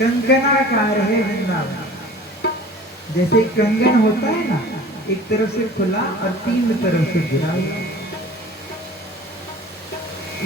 कंकणाकार है वृंदावन। जैसे कंगन होता है ना, एक तरफ से खुला और तीन तरफ से गिरा हुआ,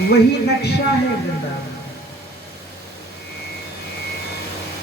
वही नक्शा है वृंदावन।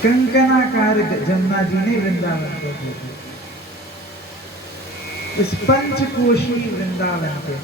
कंकणाकार जमुना जी ने वृंदावन को दिया। इस पंचकोशी वृंदावन के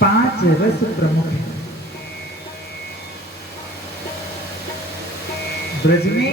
5 रस प्रमुख हैं। ब्रज में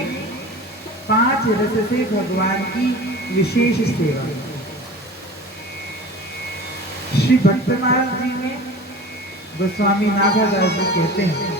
5 रस से भगवान की विशेष सेवा। श्री भक्तमाल जी में गोस्वामी नाथादास जी कहते हैं,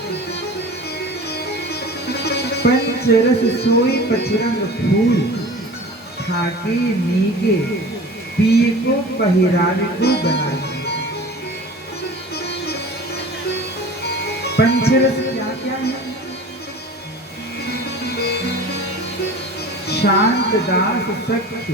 पंचरस सोई पचरंग फूल, खाके नीके पिए को पहिरावे को बनाए। पंचरस क्या क्या है? शांत, दास, सख्य,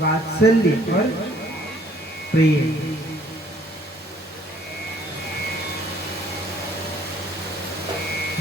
वात्सल्य और प्रेम।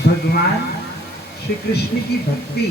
भगवान श्री कृष्ण की भक्ति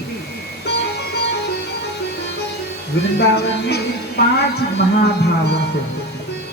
वृंदावन में 5 महाभावों से होती है।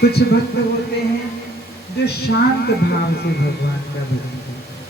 कुछ भक्त होते हैं जो शांत भाव से भगवान का भजन करते हैं,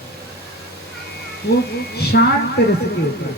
वो शांत रस के ऊपर।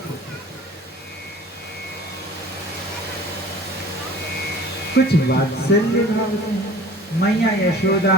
कुछ वात्सल्य भाव से, मैया यशोदा,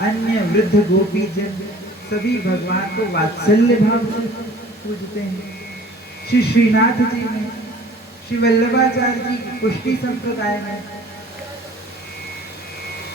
अन्य वृद्ध गोपी जन सभी भगवान को वात्सल्य भाव से पूजते हैं। श्री श्रीनाथ जी में, श्री वल्लभाचार्य जी की पुष्टि संप्रदाय में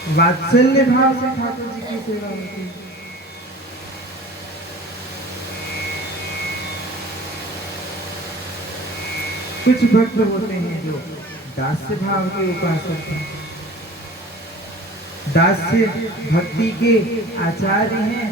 वात्सल्य भाव से ठाकुर जी की सेवा होती है। कुछ भक्त होते हैं जो दास्य भाव के उपासक हैं, दास्य भक्ति के आचार्य हैं,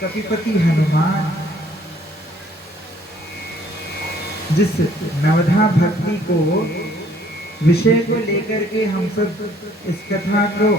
कपिपति हनुमान। जिस नवधा भक्ति को विषय को लेकर के हम सब इस कथा को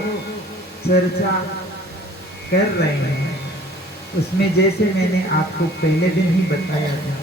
चर्चा कर रहे हैं, उसमें जैसे मैंने आपको पहले दिन ही बताया था,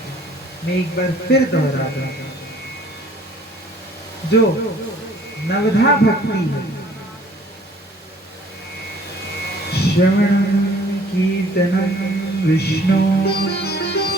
मैं एक बार फिर दोहरा रहा हूं। जो नवधा भक्ति है, श्रवणं कीर्तनं विष्णु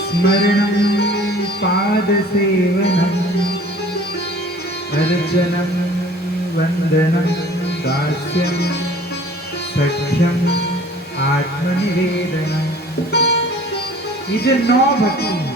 स्मरणं पादसेवनम् अर्चनं वंदनं दास्यं सख्यं आत्मनिवेदनम्। ये जो 9 भक्ति है,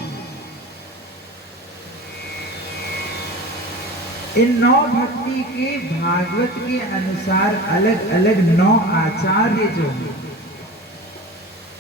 इन 9 भक्ति के भागवत के अनुसार अलग अलग 9 आचार्य जो हैं,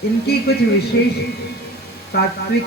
इनकी कुछ विशेष सात्विक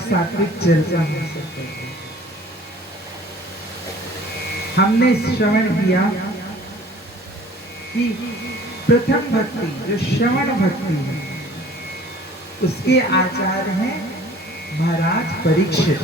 चर्चा हो सकती है। हमने श्रवण किया कि प्रथम भक्ति जो श्रवण भक्ति है, उसके आचार्य हैं महाराज परीक्षित।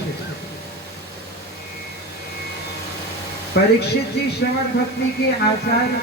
परीक्षित जी श्रवण भक्ति के आचार्य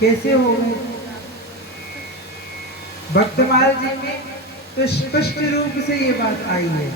कैसे हो गए? भक्तमाल जी में तो स्पष्ट रूप से ये बात आई है।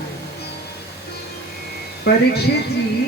परीक्षित जी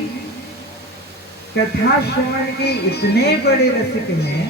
कथा श्रवण के इतने बड़े रसिक हैं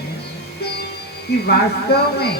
कि वास्तव में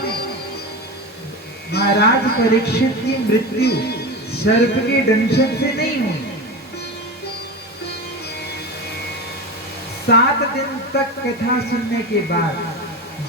महाराज परीक्षित की मृत्यु सर्प के दंशन से नहीं हुई। 7 दिन तक कथा सुनने के बाद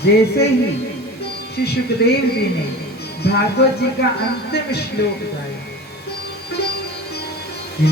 जैसे ही श्री सुखदेव जी ने भागवत जी का अंतिम श्लोक गाया,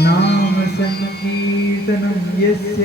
नाम संकीर्तनम यस्य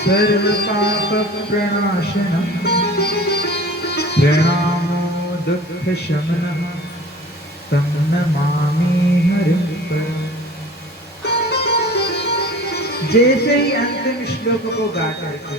सर्व पाप प्रणाशनम प्रणामो दुख शमनः तं नमामि हरिं परम्। जैसे ही अंतिम श्लोक को गा करके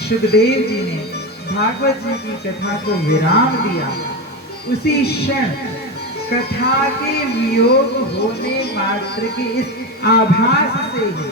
सुखदेव जी ने भागवत जी की कथा को विराम दिया, उसी क्षण कथा के वियोग होने मात्र के इस आभास से ही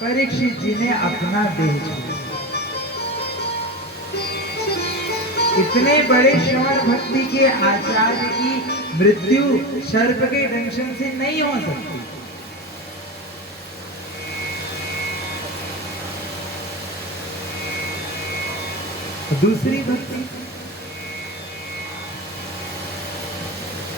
परीक्षित जी ने अपना देह छोड़ा। इतने बड़े श्रवण भक्ति के आचार्य की मृत्यु सर्प के दंशन से नहीं हो सकती। दूसरी भक्ति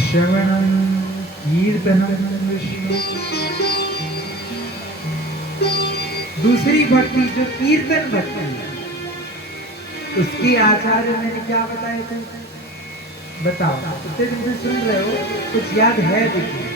श्रवणम कीर्तनम विष्णु। दूसरी भक्ति जो कीर्तन भक्ति है, उसकी आचार्य मैंने क्या बताया थे? बताओ, इतने दिन से सुन रहे हो, कुछ याद है? देखिए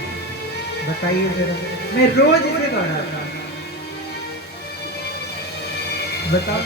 बताइए जरा, मैं रोज इसे दोहराता हूं। बताओ।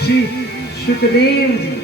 श्री सुखदेव जी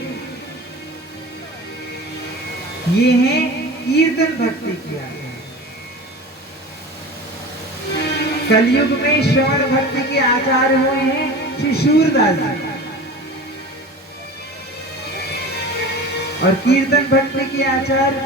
ये हैं कीर्तन भक्ति की आचार्य। कलयुग में श्रवण भक्ति के आचार्य हुए हैं श्री सूरदास जी, और कीर्तन भक्ति के आचार्य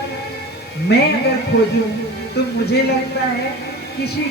मैं अगर खोजूं तो मुझे लगता है कि श्री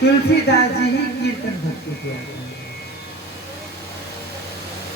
तुलसीदास जी ही कीर्तन भक्ति के आचार्य।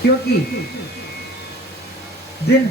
क्योंकि जिन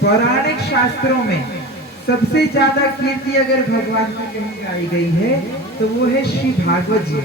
पौराणिक शास्त्रों में सबसे ज्यादा कीर्ति अगर भगवान की कहीं गाई गई है तो वो है श्री भागवत जी।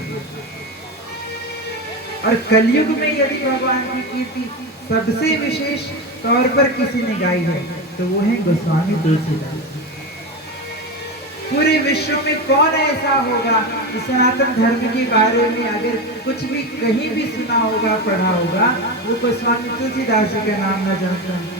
और कलयुग में यदि भगवान की कीर्ति सबसे विशेष तौर पर किसी ने गाई है तो वो है गोस्वामी तुलसीदास। पूरे विश्व में कौन ऐसा होगा कि सनातन धर्म के बारे में अगर कुछ भी कहीं भी सुना होगा, पढ़ा होगा, वो गोस्वामी तुलसीदास जी का नाम न जानता है।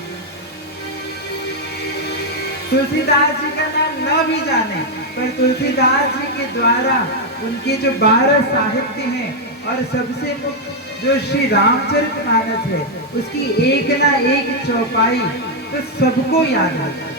तुलसीदास जी का नाम न भी जाने पर तुलसीदास जी के द्वारा उनके जो 12 साहित्य हैं और सबसे मुख्य जो श्री रामचरितमानस है उसकी एक ना एक चौपाई तो सबको याद है।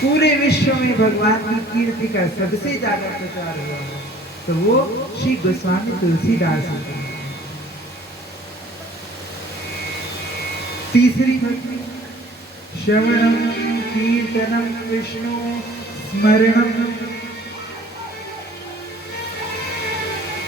पूरे विश्व में भगवान की कीर्ति का सबसे ज्यादा प्रचार हुआ है तो वो श्री गोस्वामी तुलसीदास जी। तीसरी भक्ति श्रवणम कीर्तनम विष्णु स्मरणम।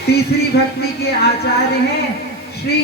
तीसरी भक्ति के आचार्य हैं श्री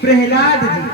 प्रहलाद जी।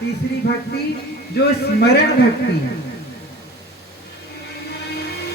तीसरी भक्ति जो स्मरण भक्ति है,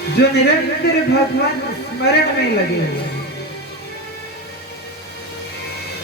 जो निरंतर भगवान स्मरण में लगे हुए हैं,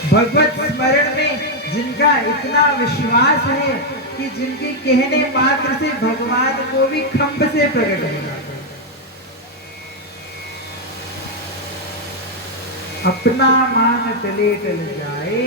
भगवत स्मरण में जिनका इतना विश्वास है कि जिनके कहने मात्र से भगवान को भी खंभ से प्रकट हो जाता है। अपना मान टले टल जाए,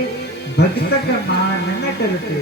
भक्त का मान न टलते।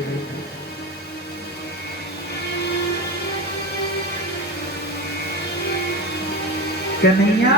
कन्हैया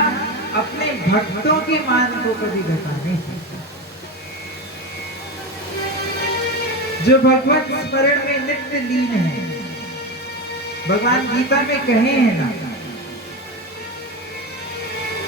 अपने भक्तों के मान को कभी घटा नहीं सकता। जो भगवत स्मरण में नित्य लीन है, भगवान गीता में कहे हैं ना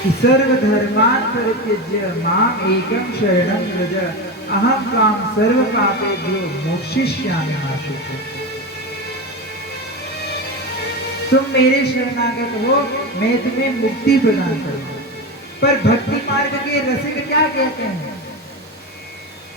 कि सर्वधर्मान् परित्यज्य माम एकम शरणं व्रज अहम त्वां सर्व पापेभ्यो मोक्षयिष्यामि मा शुचः। तुम मेरे शरणागत हो, मैं तुम्हें मुक्ति प्रदान करूंगा। पर भक्ति मार्ग के रसिक क्या कहते हैं?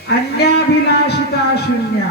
अन्याभिलाषिता शून्या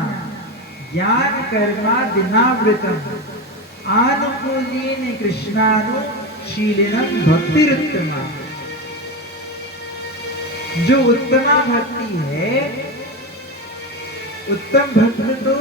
ज्ञान कर्मा दिनावृतम आनुकूल्येन कृष्णानुशीलिनम भक्तिरुत्तमा। जो उत्तमा भक्ति है, उत्तम भक्त तो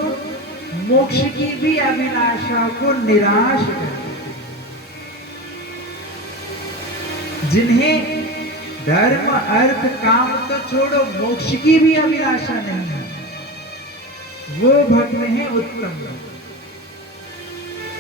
मोक्ष की भी अभिलाषा को निराश करती है। जिन्हें धर्म अर्थ काम तो छोड़ो, मोक्ष की भी अभिलाषा नहीं है, वो भक्त हैं उत्तम भक्त।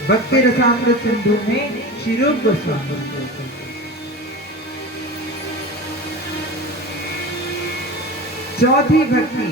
भक्ति रसामृत सिंधु में श्री रूप गोस्वामी। चौथी भक्ति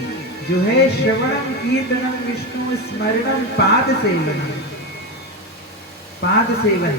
जो है श्रवणम कीर्तनम विष्णु स्मरणम पाद सेवनम। पाद सेवन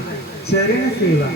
चरण सेवा।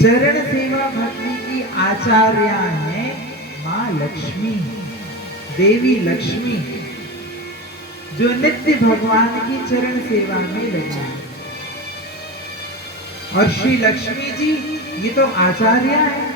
चरण सेवा भक्ति की आचार्या है मां लक्ष्मी, देवी लक्ष्मी, जो नित्य भगवान की चरण सेवा में लगी। और श्री लक्ष्मी जी ये तो आचार्य है।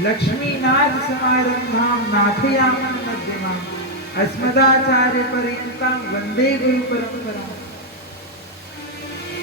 लक्ष्मी नाथ समारंभाम नाथयामन मध्यमाम अस्मदाचार्य पर्यंतम वंदे गुरु परंपरा।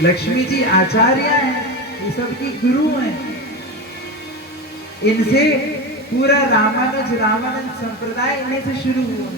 लक्ष्मी जी आचार्य हैं, ये सबकी गुरु हैं। इनसे पूरा रामानंद संप्रदाय इन्हीं से शुरू हुआ।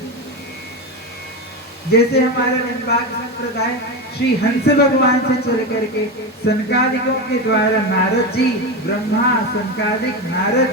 जैसे हमारा निम्बार्क संप्रदाय श्री हंस भगवान से चल करके सनकादिकों के द्वारा नारद जी, ब्रह्मा, सनकादिक, नारद,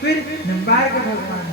फिर निम्बार्क भगवान,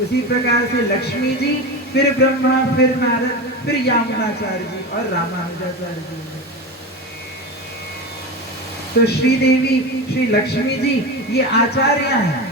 उसी प्रकार से लक्ष्मी जी, फिर ब्रह्मा, फिर नारद, फिर यामुनाचार्य जी और रामानुजाचार्य जी। तो श्रीदेवी श्री लक्ष्मी जी ये आचार्य हैं,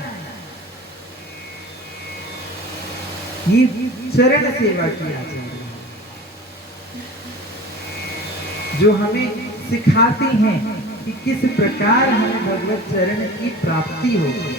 ये चरण सेवा की आचार्य जो हमें सिखाती हैं कि किस प्रकार हमें भगवत चरण की प्राप्ति होगी।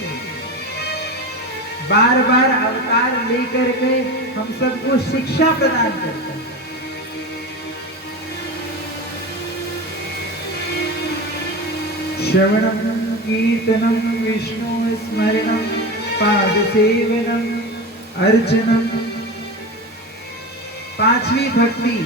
बार बार अवतार लेकर के हम सबको शिक्षा प्रदान करते हैं। श्रवणम कीर्तनम विष्णु स्मरणम पाद सेवनम अर्चनम। पांचवी भक्ति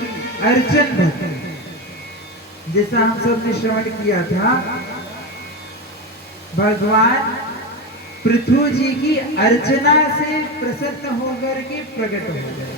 अर्चन भक्ति, जैसा हम सब ने श्रवण किया था, भगवान पृथु जी की अर्चना से प्रसन्न होकर के प्रकट हो गए।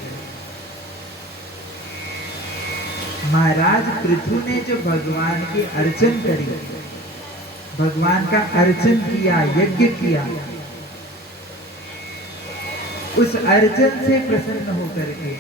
महाराज पृथु ने जो भगवान की अर्चन करी, भगवान का अर्चन किया, यज्ञ किया, उस अर्चन से प्रसन्न होकर के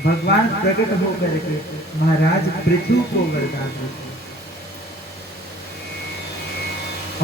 भगवान प्रकट होकर के महाराज पृथु को वरदान देते।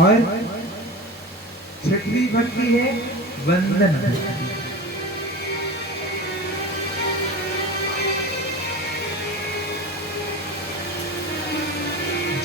और छठवीं भक्ति है वंदन भक्ति।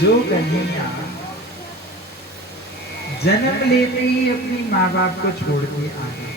जो कन्हैया जन्म लेते ही अपनी माँ बाप को छोड़ के आ गए,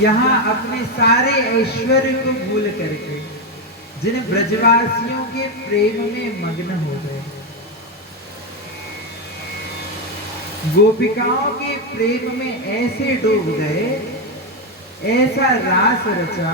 यहाँ अपने सारे ऐश्वर्य को भूल करके जिन ब्रजवासियों के प्रेम में मग्न हो गए, गोपिकाओं के प्रेम में ऐसे डूब गए, ऐसा रास रचा,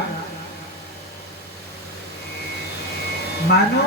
मानो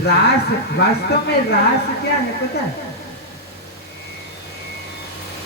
रास, वास्तव में रास क्या है पता है?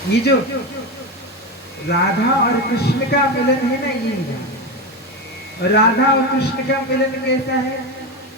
ये जो राधा और कृष्ण का मिलन है ना, ये राधा और कृष्ण का मिलन कैसा है?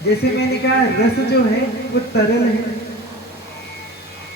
जैसे मैंने कहा रस जो है वो तरल है,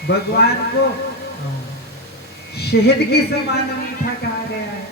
भगवान को शहद के समान मीठा कहा गया है।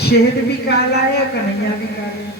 शहद भी काला है और कन्हैया भी काला है।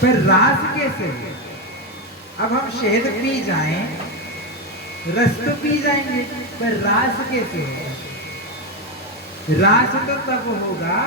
पर रास कैसे है? अब हम शहद पी जाएं, रस तो पी जाएंगे, पर रास कैसे होगा? रास तो तब होगा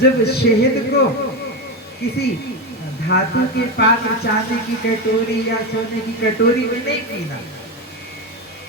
जब शहद को किसी धातु के पात्र, चांदी की कटोरी या सोने की कटोरी में नहीं पीना,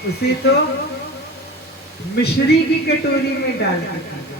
उसे तो मिश्री की कटोरी में डाल के पीना।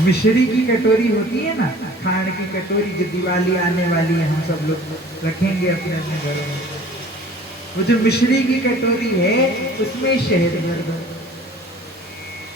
मिश्री की कटोरी होती है ना, खाने की कटोरी, जो दिवाली आने वाली है, हम सब लोग रखेंगे अपने अपने घरों में। वो जो मिश्री की कटोरी है उसमें शहद भर दो।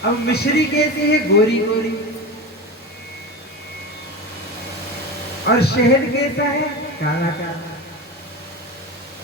अब मिश्री कैसी है? गोरी गोरी। और शहद कैसा है? काला काला।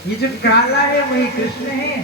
ये जो काला है वही कृष्ण है,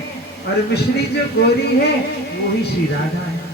और मिश्री जो गोरी है वो ही श्री राधा है।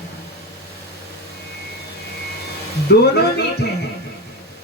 दोनों मीठे हैं,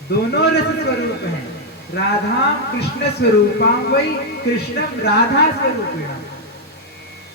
दोनों रस स्वरूप हैं। राधा कृष्ण स्वरूपां वही कृष्णम राधा स्वरूपेण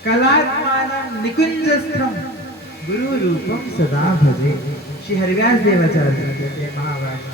कलात्मानं निकुंजस्थम गुरु रूपम सदा भजे। श्री हरिव्यास देवाचार्य कहते हैं महाभारत।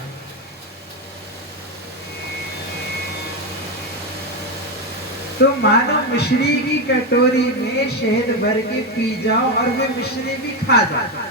तो मानो मिश्री की कटोरी में शहद भर के पी जाओ और वे मिश्री भी खा जाओ।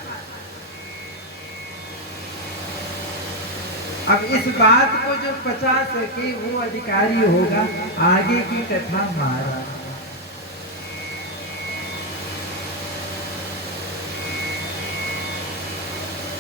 अब इस बात को जो पचा सके वो अधिकारी होगा। आगे की कथा महाराज।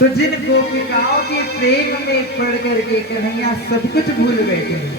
तो जिन गोपिकाओं के प्रेम में पड़ करके कन्हैया सब कुछ भूल बैठे हैं,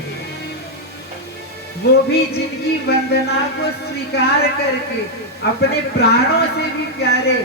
वो भी जिनकी वंदना को स्वीकार करके अपने प्राणों से भी प्यारे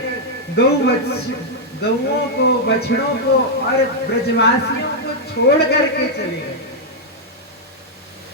गौओं को, बछड़ों को और ब्रजवासियों को छोड़ करके चले गए।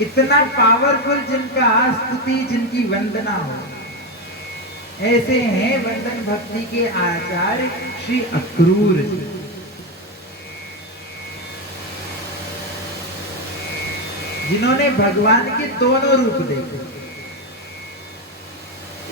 इतना पावरफुल जिनका स्तुति, जिनकी वंदना हो। ऐसे हैं वंदन भक्ति के आचार्य श्री अक्रूर जी। जिन्होंने भगवान के दोनों रूप देखे।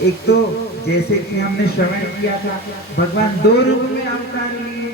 एक तो जैसे कि हमने श्रवण किया था, भगवान दो रूप में अवतार लिए,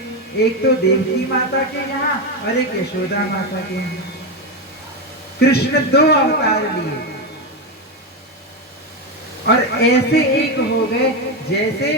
एक तो देवकी माता के यहाँ और एक यशोदा माता के यहाँ। कृष्ण दो अवतार लिए और ऐसे एक हो गए जैसे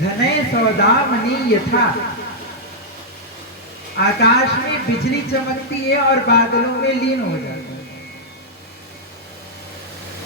धनय सौदामणि यथा। आकाश में बिजली चमकती है और बादलों में लीन हो जाती है।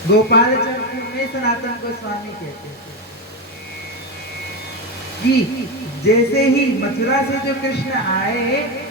गोपाल चंद्र में सनातन गोस्वामी कहते हैं कि जैसे ही मथुरा से जो कृष्ण आए,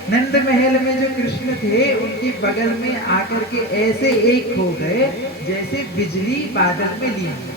नंद महल में जो कृष्ण थे उनके बगल में आकर के ऐसे एक हो गए जैसे बिजली बादल में लीन हो गई।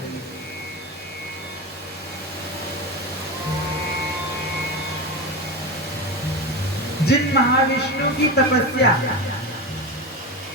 जिन महाविष्णु की तपस्या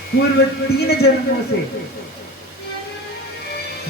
पूर्व 3 जन्मों से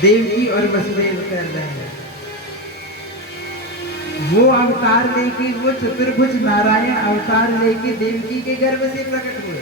देवकी और वसुदेव कर रहे हैं, वो अवतार लेके, वो चतुर्भुज नारायण अवतार लेके देवकी के गर्भ से प्रकट हुए।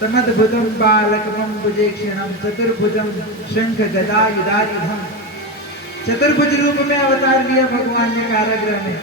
तमद्भुतम बालकमं भुजेक्षणम चतुर्भुजम शंख गदा युधायुधम। चतुर्भुज रूप में अवतार लिया भगवान ने कारागृह में।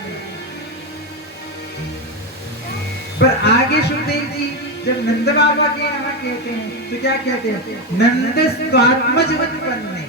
पर आगे सुखदेव जी जब नंद बाबा के यहाँ कहते हैं तो क्या कहते हैं? नंद स्वात्मज उत्पन्ने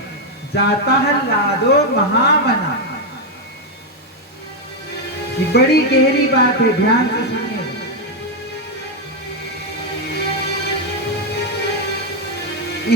जाता है लादो महामना। ये बड़ी गहरी बात है, ध्यान से सुनिए।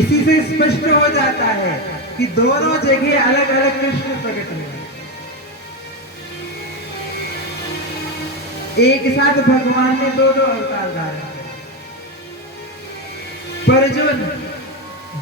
इसी से स्पष्ट हो जाता है कि दोनों जगह अलग अलग कृष्ण प्रकट हुए। एक साथ भगवान ने दो अवतार धारण किए। पर जो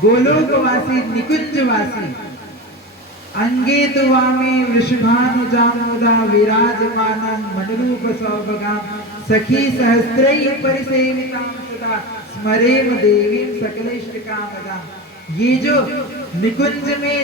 गोलोकवासी निकुंजवासी अंगे तुवामे वृषभानुजामुदा विराजमानं मनरूप सौभगां सखी सहस्त्रैः परिसेवितां सदा स्मरेम देवीं सकलेष्टकामदां। ये जो निकुंज में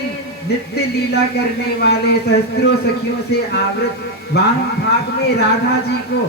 नित्य लीला करने वाले सहस्त्रों सखियों से आवृत वाम भाग में राधा जी को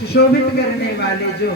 सुशोभित करने वाले जो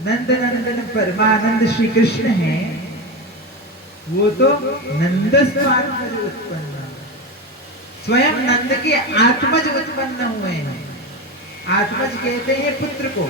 नंदनंदन परमानंद श्री कृष्ण हैं, वो तो नंद स्वात्मज उत्पन्न, स्वयं नंद के आत्मज उत्पन्न हुए हैं। आत्मज कहते हैं पुत्र को।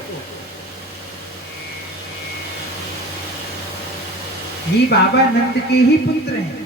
ये बाबा नंद के ही पुत्र हैं,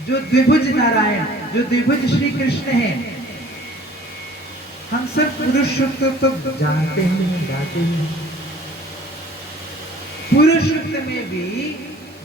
जो द्विभुज नारायण, जो द्विभुज श्री कृष्ण हैं। हम सब पुरुष सूक्त तो जानते हैं, गाते हैं। पुरुष सूक्त में भी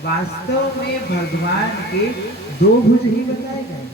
वास्तव में भगवान के दो भुज ही बताए गए।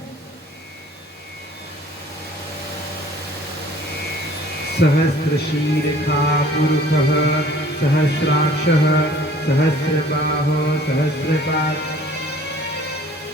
सहस्र शीर्षा पुरुषः सहस्राक्षः सहस्रबाहो सहस्रपाद।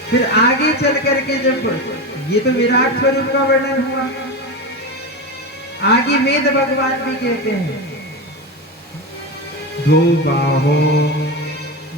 फिर आगे चल करके जब ये तो विराट स्वरूप का वर्णन हुआ, आगे वेद भगवान भी कहते हैं दो बाहो,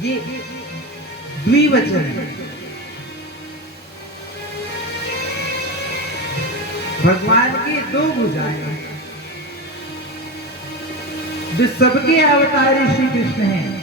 ये द्विवचन है। भगवान की दो भुजाएं, जो सबके अवतारी श्री कृष्ण हैं।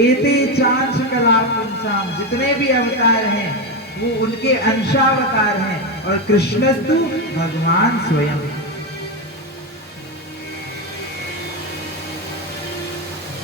एते चांस कला पुंसाम, जितने भी अवतार हैं वो उनके अंशावतार हैं। और कृष्णस्तु भगवान स्वयं।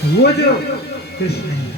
वो जो कृष्ण है,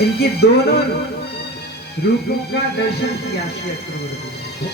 इनके दोनों रूपों का दर्शन किया श्री अक्रूर जी।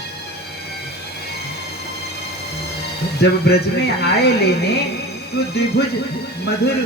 जब ब्रज में आए लेने तो द्विभुज मधुर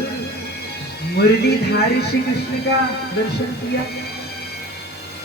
मुरलीधारी श्री कृष्ण का दर्शन किया।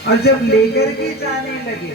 और जब लेकर के जाने लगे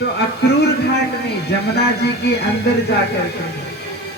तो अक्रूर घाट में जमुना जी के अंदर जाकर के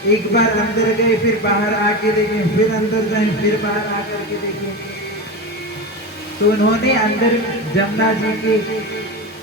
एक बार अंदर गए, फिर बाहर आके देखे, फिर अंदर जाए, फिर बाहर आकर के देखे, तो उन्होंने अंदर जमुना जी के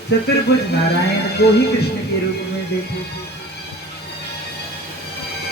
चतुर्भुज नारायण को ही कृष्ण के रूप में देखे।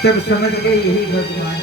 तब समझ गए यही भगवान।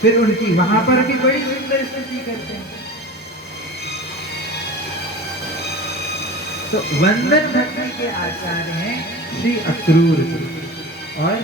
फिर उनकी वहां पर भी बड़ी सुंदर स्तुति करते हैं। तो वंदन भक्ति के आचार्य हैं श्री अक्रूर जी। और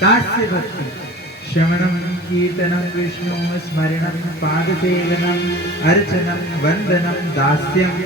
दास्य भक्ति श्रवणम कीर्तनम विष्णु स्मरणम पाद सेवनम अर्चनम वंदनम दास्यम।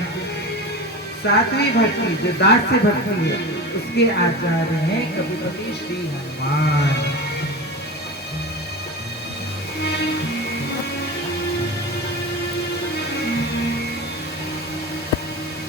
सातवीं भक्ति जो दास्य भक्ति है उसके आचार्य हैं कपिपति श्री हनुमान।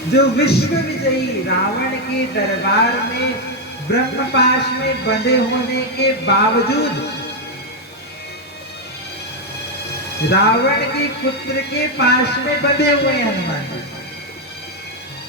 जो विश्व विजयी रावण के दरबार में ब्रह्मपाश में बंधे होने के बावजूद रावण के पुत्र के पाश में बंधे हुए हनुमान,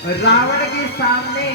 और रावण के सामने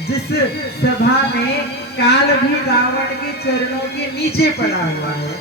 जिस सभा में काल भी रावण के चरणों के नीचे पड़ा हुआ है,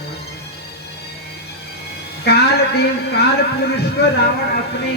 काल देव काल पुरुष को रावण अपने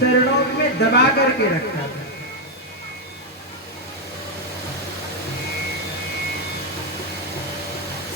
चरणों में दबा करके रखा था।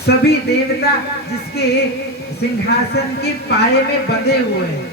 सभी देवता जिसके सिंहासन के पाए में बंधे हुए हैं,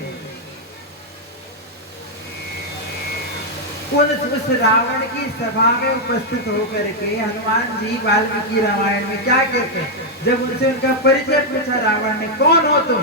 उस रावण की सभा में उपस्थित होकर के हनुमान जी वाल्मीकि रामायण में क्या कहते हैं? जब उनसे उनका परिचय पूछा रावण ने, कौन हो तुम?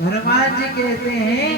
हनुमान जी कहते हैं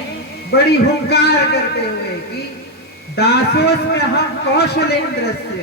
बड़ी हुंकार करते हुए कि दासोस्मि हम कौशलेंद्रस्य,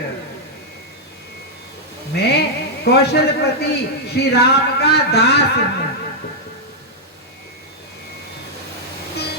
मैं कौशलपति श्री राम का दास हूं।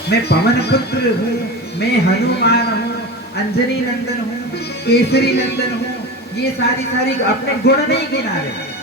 मैं पवन पुत्र हूं, मैं हनुमान हूं, अंजनी नंदन हूं, केसरी नंदन हूं। ये सारी अपने गुण नहीं गिना रहे।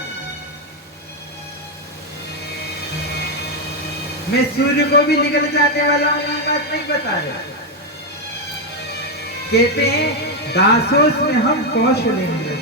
मैं सूर्य को भी निकल जाने वाला हूं, ये बात नहीं बता रहे। कहते हैं दासों में हम कौशलेंद्र।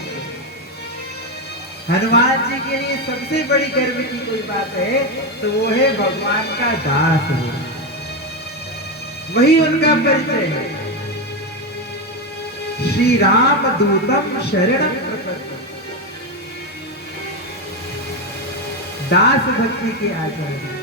हनुमान जी के लिए सबसे बड़ी गर्व की कोई बात है तो वो है भगवान का दास हो, वही उनका परिचय है। श्री राम दूतम शरणम प्रपद्ये। दास भक्ति के आचार्य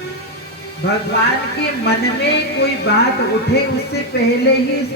भगवान के मन में कोई बात उठे उससे पहले ही इस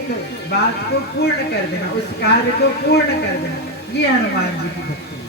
बात को पूर्ण कर देना, उस कार्य को पूर्ण कर देना, ये हनुमान जी की भक्ति है।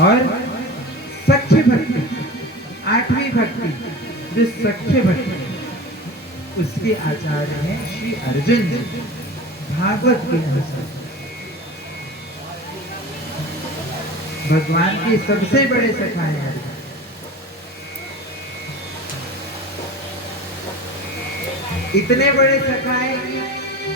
और सख्य भक्ति, आठवीं भक्ति जो सख्य भक्ति उसके आचार्य हैं श्री अर्जुन जी भागवत के अनुसार। भगवान के सबसे बड़े सखा हैं। इतने बड़े सखा हैं कि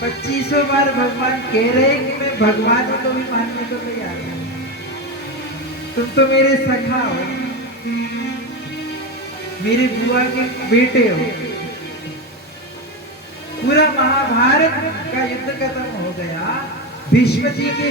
2500 बार भगवान कह रहे हैं कि मैं भगवान को भी मानने को तैयार हूं, तुम तो मेरे सखा हो, मेरे बुआ के बेटे हो। पूरा महाभारत का युद्ध खत्म हो गया, भीष्म जी के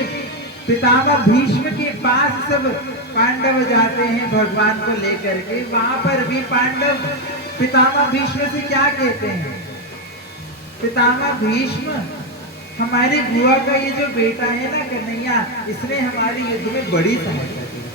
पितामह भीष्म के पास सब पांडव जाते हैं भगवान को लेकर के। वहां पर भी पांडव पितामह भीष्म से क्या कहते हैं? पितामह भीष्म, हमारे बुआ का ये जो बेटा है ना कन्हैया, इसने हमारे युद्ध में बड़ी सहायता की।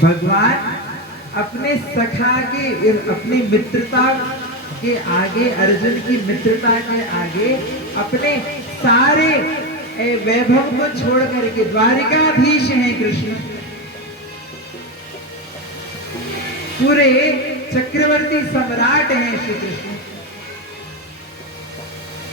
भगवान अपने सखा के, अपनी मित्रता के आगे, अर्जुन की मित्रता के आगे अपने सारे वैभव को छोड़ करके, द्वारिकाधीश हैं कृष्ण, पूरे चक्रवर्ती सम्राट हैं श्री कृष्ण,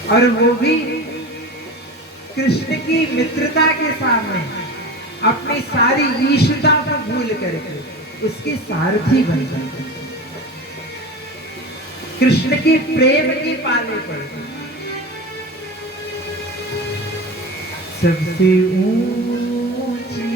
और वो भी कृष्ण की मित्रता के सामने अपनी सारी ईशता को भूल करके उसके सारथी बन जाते, कृष्ण के प्रेम के पाले पड़ गए। सबसे ऊंची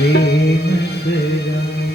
प्रेम सगाई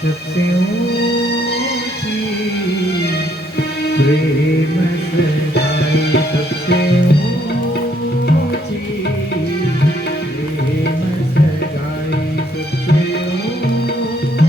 सबसे ऊंची, प्रेम सगाई सबसे ऊंची, प्रेम सगाई सबसे ऊंची,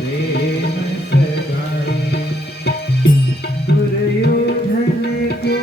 प्रेम सगाई दुर्योधन को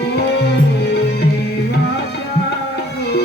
मेवा त्यागो,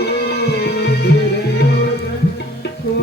दुर्योधन को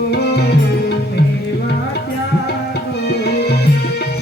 मेवा त्यागो,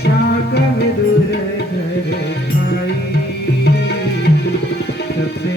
शाक विदुर घर खाई सबसे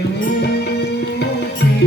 ऊंची,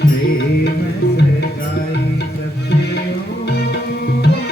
प्रेम सगाई सबसे ऊंची,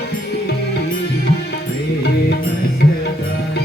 प्रेम सगाई।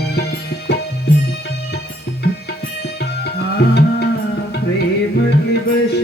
प्रेम की बश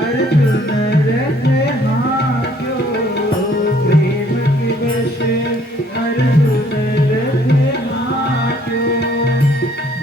अर्जुन रथ हाक्यो, प्रेम की बश अर्जुन रथ हाक्यो,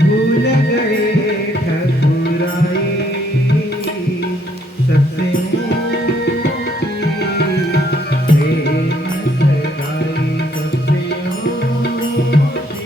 भूल गए ठकुराई सबसे ऊंची, प्रेम सगाई सबसे ऊंची,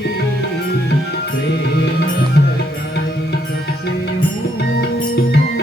प्रेम सगाई सबसे ऊंची,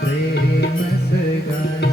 प्रेम सगाई।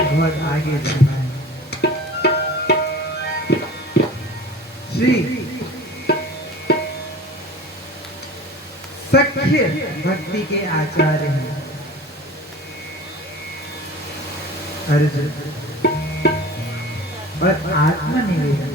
बहुत आगे जाना है। श्री सख्य भक्ति के आचार्य हैं अर्जुन, और आत्मनिवेदन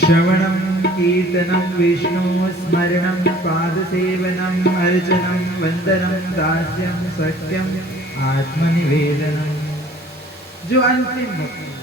श्रवणं कीर्तनं विष्णु स्मरणं पादसेवनं अर्चनं वंदनं दास्यं सत्यं आत्मनिवेदनं, जो अंतिम भक्ति है।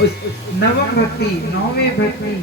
उस नवम भक्ति, नौवें भक्ति,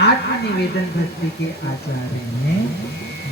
आत्मनिवेदन भक्ति के आचार्य हैं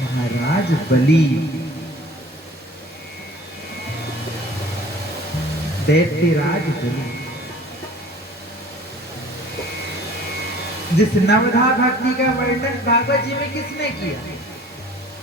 महाराज बलि, दैत्यराज बलि। जिस नवधा भक्ति का वर्णन भागवत जी में किसने किया?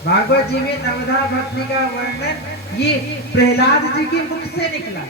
भागवत जी में नवधा भक्ति का वर्णन ये प्रहलाद जी के मुख से निकला,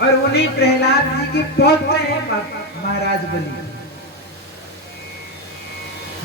और उन्हीं प्रहलाद जी के पौत्र हैं महाराज बलि,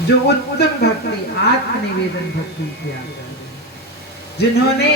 जो उत्तम भक्ति, आत्मनिवेदन भक्ति किया, जिन्होंने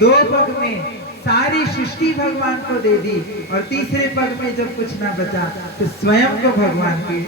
2 पग में सारी सृष्टि भगवान को दे दी, और तीसरे पग में जब कुछ ना बचा तो स्वयं को भगवान के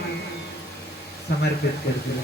समर्पित कर दिया।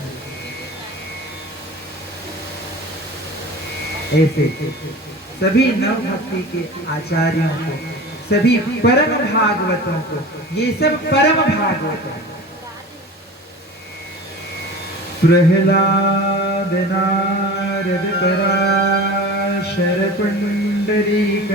ऐसे सभी नव भक्ति के आचार्यों को, सभी परम भागवतों को, ये सब परम भागवत है। प्रहलाद नारद पराशर पुंडरीक,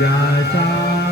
व्यासांबरीश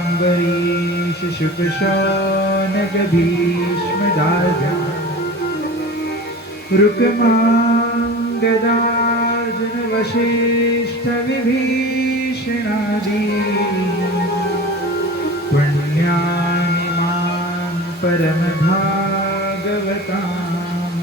शुक शौनक भीष्म दार्जा, रुक्मांगदार्जुन वशिष्ठ विभीषणादि, पुण्यानिमां परम भागवतां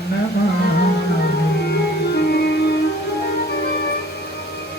नमामि।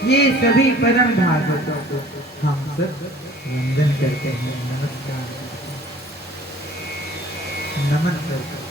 ये सभी परम भागवतों को हम सब वंदन करते हैं, नमस्कार नमन करते हैं।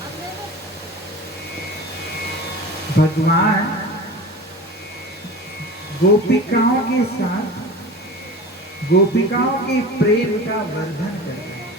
भगवान गोपिकाओं के साथ गोपिकाओं के प्रेम का वर्धन कर रहे हैं।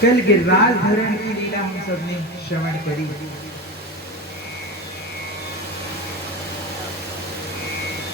कल गिरिराज धरण की लीला हम सबने श्रवण करी।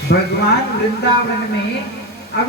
भगवान वृंदावन में अब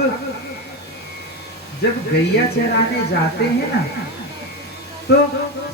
जब गैया चराने जाते हैं ना, तो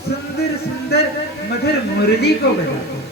सुंदर सुंदर मधुर मुरली को बजाते हैं।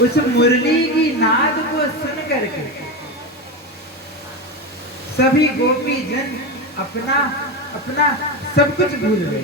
उस मुरली की नाद को सुन करके सभी गोपी जन अपना अपना सब कुछ भूल गए।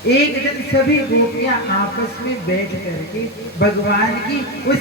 एक दिन सभी गोपियां आपस में बैठ करके भगवान की उस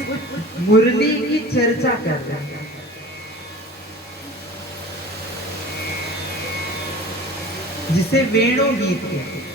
मुरली की चर्चा कर रही हैं, जिसे वेणु गीत कहते हैं।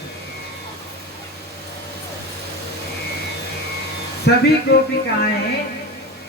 सभी गोपिकाएं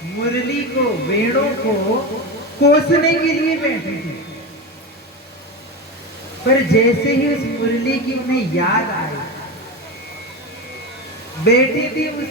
मुरली को, वेणु को कोसने के लिए बैठी थी, पर जैसे ही उस मुरली की उन्हें याद आई, बैठी थी उस,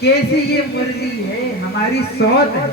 कैसी ये मुरली है, हमारी सौत है।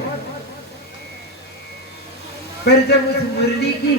पर जब उस मुरली की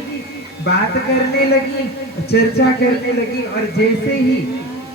बात करने लगी, चर्चा करने लगी, और जैसे ही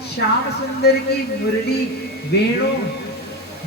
श्याम सुंदर की मुरली वेणु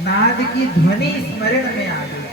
नाद की ध्वनि स्मरण में आ गई,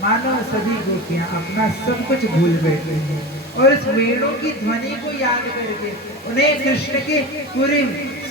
मानो सभी गोपियां अपना सब कुछ भूल बैठी हैं और इस वेणु की ध्वनि को याद करके उन्हें कृष्ण के पूरे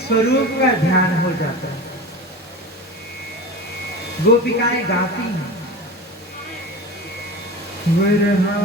स्वरूप का ध्यान हो जाता है। गोपिकाएं गाती हैं, वरहा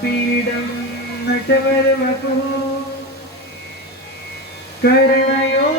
पीडम नटवर वपुः कर्णयो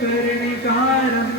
कर्णिकारम्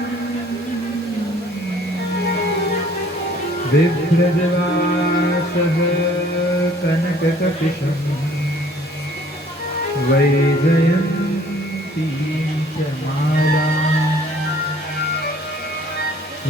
बिभ्रद्वासः कनककपिशं वैजयन्तीं च मालां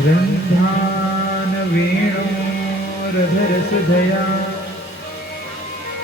रन्ध्रान् वेणोरधरसुधया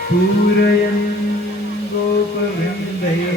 पूरयन् गोपवृन्दये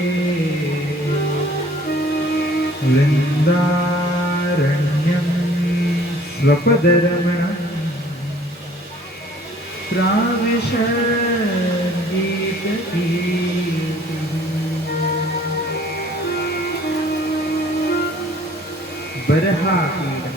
वृन्दारण्यं स्वपदरमणम् बरहा पीडम।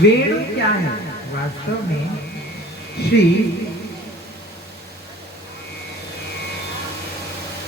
वेणु क्या है? वास्तव में श्री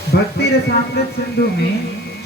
भक्ति रसामृत सिंधु में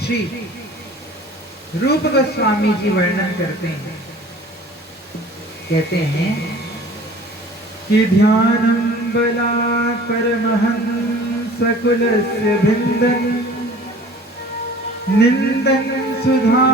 श्री रूप गोस्वामी जी वर्णन करते हैं, कहते हैं कि ध्यानं बलात् परमहंस कुलस्य भिन्दन् निन्दन् सुधा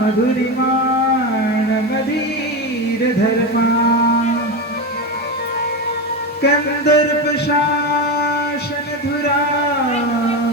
मधुरिमाण मदीरधर्मा कंदर्प शासन धुरा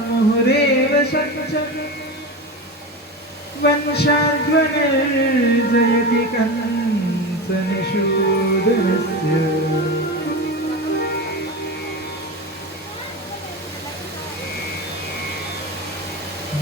मुहुरेव शंचन् वंशाध्वनिर्जयति कंसनिषूदनस्य।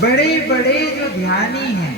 बड़े बड़े जो ध्यानी हैं